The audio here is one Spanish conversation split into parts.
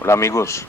Hola amigos,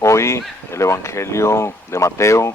hoy el Evangelio de Mateo,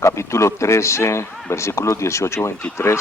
capítulo 13, versículos 18-23,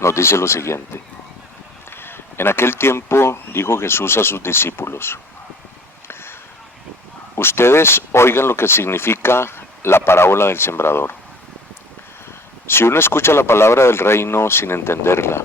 nos dice lo siguiente. En aquel tiempo dijo Jesús a sus discípulos, ustedes oigan lo que significa la parábola del sembrador. Si uno escucha la palabra del reino sin entenderla,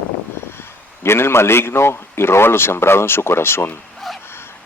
viene el maligno y roba lo sembrado en su corazón.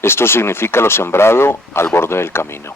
Esto significa lo sembrado al borde del camino.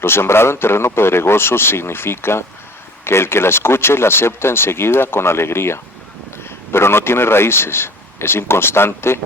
Lo sembrado en terreno pedregoso significa que el que la escucha y la acepta enseguida con alegría, pero no tiene raíces, es inconstante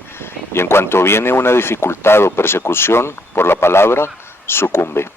y en cuanto viene una dificultad o persecución por la palabra, sucumbe.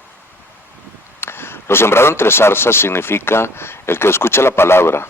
Lo sembrado entre zarzas significa el que escucha la palabra,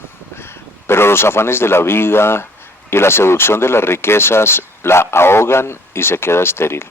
pero los afanes de la vida y la seducción de las riquezas la ahogan y se queda estéril.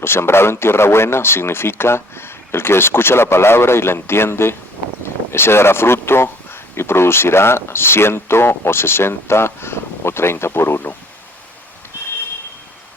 Lo sembrado en tierra buena significa el que escucha la palabra y la entiende, ese dará fruto y producirá 100 o 60 o 30 por uno.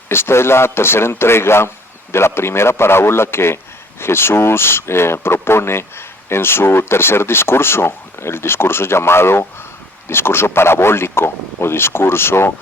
Esta es la tercera entrega de la primera parábola que Jesús propone en su tercer discurso, el discurso llamado discurso parabólico o discurso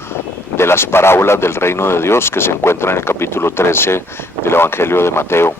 de las parábolas del reino de Dios, que se encuentra en el capítulo 13 del Evangelio de Mateo.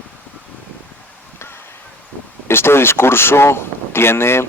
Este discurso tiene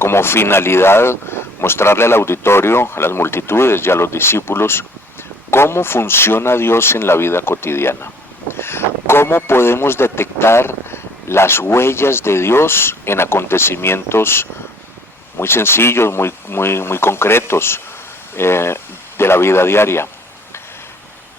como finalidad mostrarle al auditorio, a las multitudes y a los discípulos cómo funciona Dios en la vida cotidiana, cómo podemos detectar las huellas de Dios en acontecimientos muy sencillos, muy concretos de la vida diaria.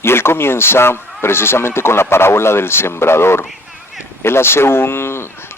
Y él comienza precisamente con la parábola del sembrador. Él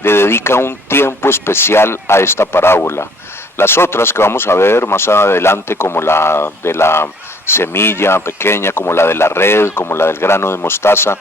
le dedica un tiempo especial a esta parábola. Las otras que vamos a ver más adelante, como la de la semilla pequeña, como la de la red, como la del grano de mostaza,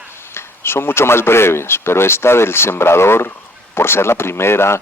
son mucho más breves, pero esta del sembrador, por ser la primera,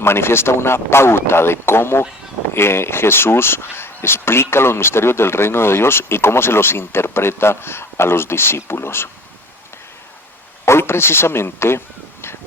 manifiesta una pauta de cómo Jesús explica los misterios del reino de Dios y cómo se los interpreta a los discípulos. Hoy precisamente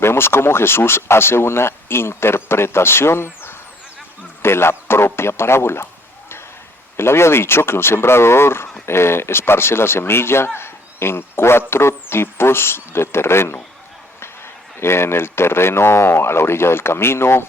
vemos cómo Jesús hace una interpretación de la propia parábola. Él había dicho que un sembrador esparce la semilla en 4 tipos de terreno. En el terreno a la orilla del camino,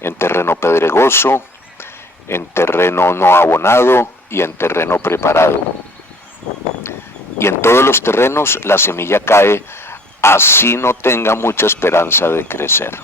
en terreno pedregoso, en terreno no abonado y en terreno preparado. Y en todos los terrenos la semilla cae, así no tenga mucha esperanza de crecer.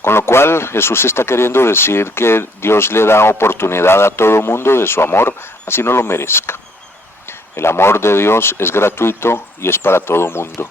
Con lo cual Jesús está queriendo decir que Dios le da oportunidad a todo mundo de su amor, así no lo merezca. El amor de Dios es gratuito y es para todo mundo.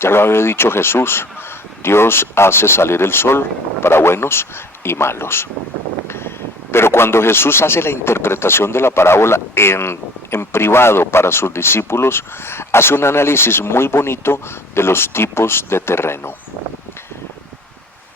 Ya lo había dicho Jesús, Dios hace salir el sol para buenos y malos. Pero cuando Jesús hace la interpretación de la parábola en privado para sus discípulos, hace un análisis muy bonito de los tipos de terreno.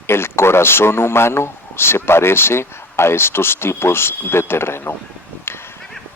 El corazón humano se parece a estos tipos de terreno.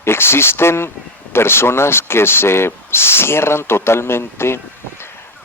Existen personas que se cierran totalmente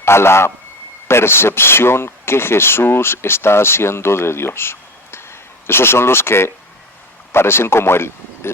a la percepción que Jesús está haciendo de Dios. Esos son los que parecen como en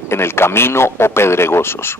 el camino o pedregosos.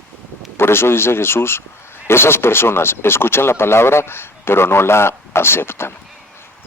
Por eso dice Jesús, esas personas escuchan la palabra, pero no la aceptan.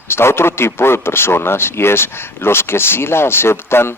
Está otro tipo de personas y es los que sí la aceptan,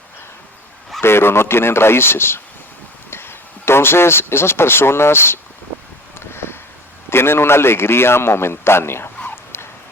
pero no tienen raíces. Entonces, esas personas tienen una alegría momentánea.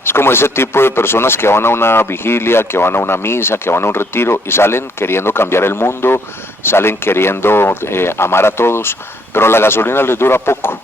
Es como ese tipo de personas que van a una vigilia, que van a una misa, que van a un retiro y salen queriendo cambiar el mundo, salen queriendo amar a todos, pero la gasolina les dura poco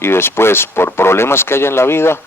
y después, por problemas que haya en la vida,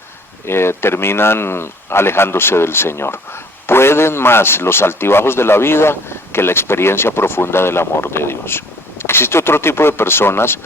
terminan alejándose del Señor. Pueden más los altibajos de la vida que la experiencia profunda del amor de Dios. Existe otro tipo de personas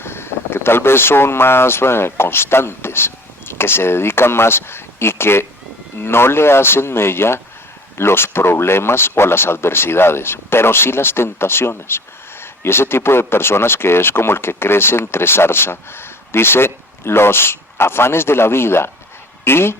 que tal vez son más constantes, que se dedican más y que no le hacen mella los problemas o las adversidades, pero sí las tentaciones. Y ese tipo de personas que es como el que crece entre zarza, Dice, los afanes de la vida y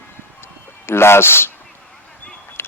las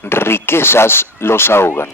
riquezas los ahogan.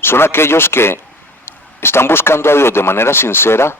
Son aquellos que están buscando a Dios de manera sincera,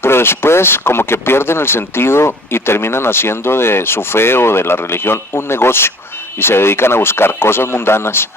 pero después como que pierden el sentido y terminan haciendo de su fe o de la religión un negocio y se dedican a buscar cosas mundanas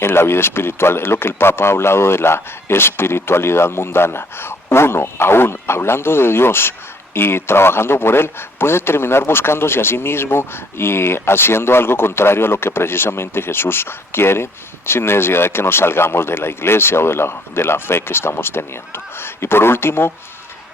en la vida espiritual. Es lo que el Papa ha hablado de la espiritualidad mundana. Uno, aún hablando de Dios y trabajando por Él, puede terminar buscándose a sí mismo y haciendo algo contrario a lo que precisamente Jesús quiere, sin necesidad de que nos salgamos de la iglesia o de la fe que estamos teniendo. Y por último,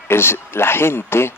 es la gente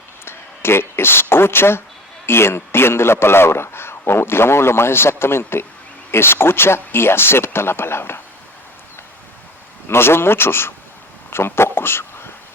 que escucha y entiende la palabra, o digámoslo más exactamente, escucha y acepta la palabra. No son muchos, son pocos.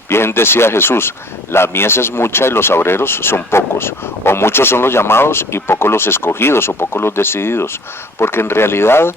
Bien decía Jesús, la mies es mucha y los obreros son pocos, o muchos son los llamados y pocos los escogidos, o pocos los decididos, porque en realidad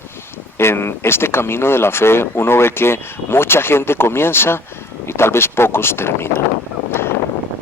en este camino de la fe uno ve que mucha gente comienza y tal vez pocos terminan.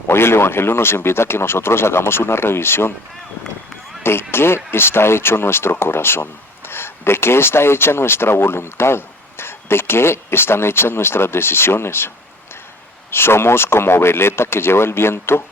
Hoy el Evangelio nos invita a que nosotros hagamos una revisión. ¿De qué está hecho nuestro corazón? ¿De qué está hecha nuestra voluntad? ¿De qué están hechas nuestras decisiones? ¿Somos como veleta que lleva el viento?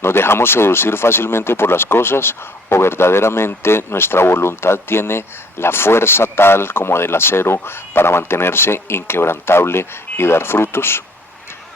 ¿Nos dejamos seducir fácilmente por las cosas? ¿O verdaderamente nuestra voluntad tiene la fuerza tal como del acero para mantenerse inquebrantable y dar frutos?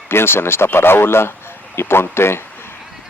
Piensa en esta parábola y ponte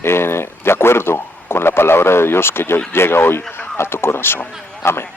de acuerdo con la palabra de Dios que llega hoy a tu corazón. Amén.